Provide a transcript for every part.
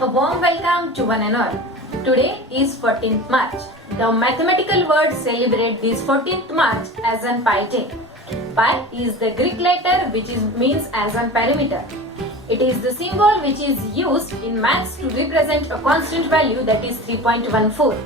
A warm welcome to one and all. Today is 14th March. The mathematical world celebrate this 14th March as an pi day. Pi is the Greek letter which means as an perimeter. It is the symbol which is used in maths to represent a constant value that is 3.14.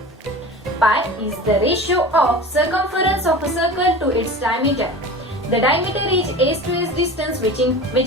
Pi is the ratio of circumference of a circle to its diameter. The diameter is edge to edge distance which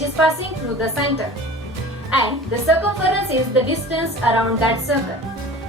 is passing through the center. And the circumference is the distance around that circle.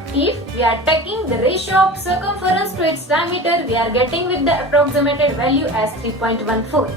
If we are taking the ratio of circumference to its diameter, we are getting with the approximated value as 3.14.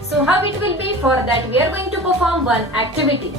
So how it will be? For that we are going to perform one activity.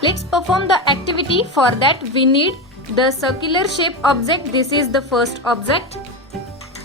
Let's perform the activity. For that we need the circular shape object. This is the first object.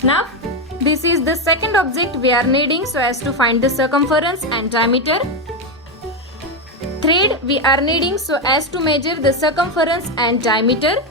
Now this is the second object we are needing so as to find the circumference and diameter. Thread we are needing so as to measure the circumference and diameter.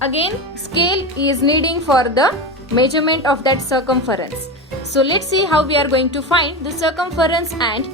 Again, scale is needing for the measurement of that circumference. So let's see how we are going to find the circumference and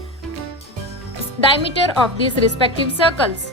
diameter of these respective circles.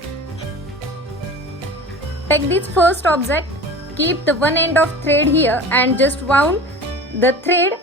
Take this first object, keep the one end of thread here and just wound the thread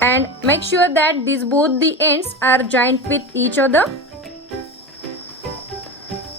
and make sure that both the ends are joined with each other.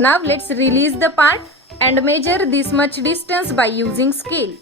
Now let's release the part and measure this much distance by using scale.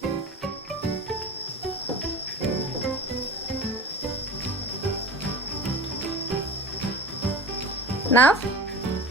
Now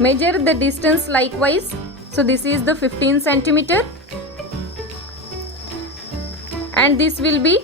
measure the distance likewise. So this is the 15 centimeter and this will be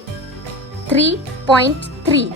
3.3.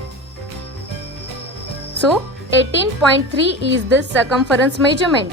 So 18.3 is the circumference measurement.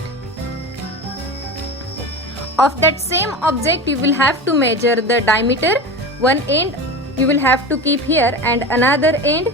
Of that same object you will have to measure the diameter. One end you will have to keep here and another end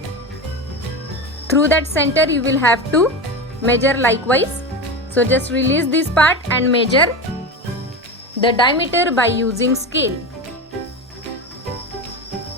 through that center you will have to measure likewise. So just release this part and measure the diameter by using scale.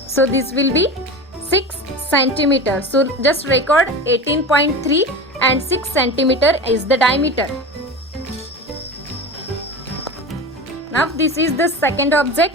So this will be 6 centimeters. So just record 18.3 and 6 centimeter is the diameter. Now this is the second object.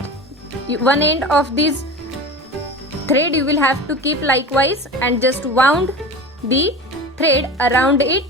One end of this thread you will have to keep likewise and just wound the thread around it.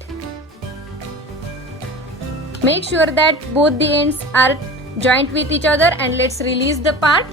Make sure that both the ends are joined with each other and let's release the part.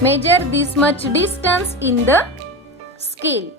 Measure this much distance in the scale.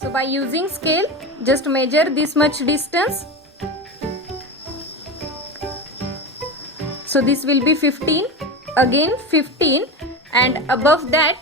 So by using scale, just measure this much distance. So this will be 15, again 15 and above that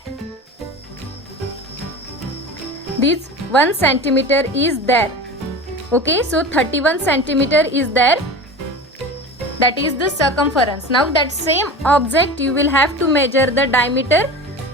this 1 centimeter is there. Okay, so 31 centimeter is there. That is the circumference. Now that same object you will have to measure the diameter.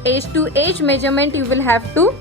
Edge to edge measurement you will have to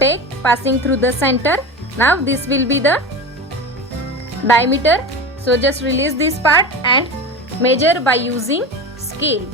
take passing through the center. Now this will be the diameter. So just release this part and measure by using scale.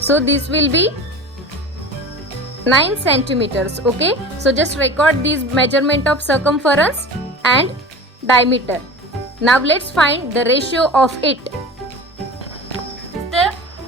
So this will be 9 centimeters. Okay, so just record this measurement of circumference and diameter. Now let's find the ratio of it.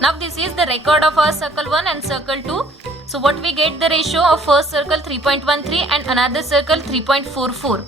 Now this is the record of our circle 1 and circle 2. So what we get the ratio of first circle 3.13 and another circle 3.44.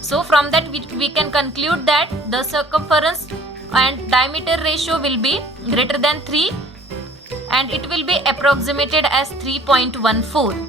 So from that we can conclude that the circumference and diameter ratio will be greater than 3 and it will be approximated as 3.14.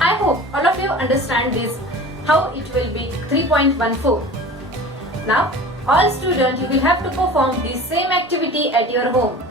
I hope all of you understand this, how it will be 3.14. Now all students, you will have to perform this same activity at your home.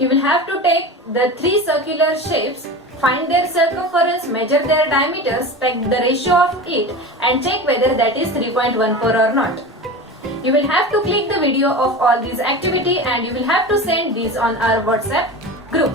You will have to take the 3 circular shapes, find their circumference, measure their diameters, take the ratio of it and check whether that is 3.14 or not. You will have to click the video of all these activity and you will have to send these on our WhatsApp group.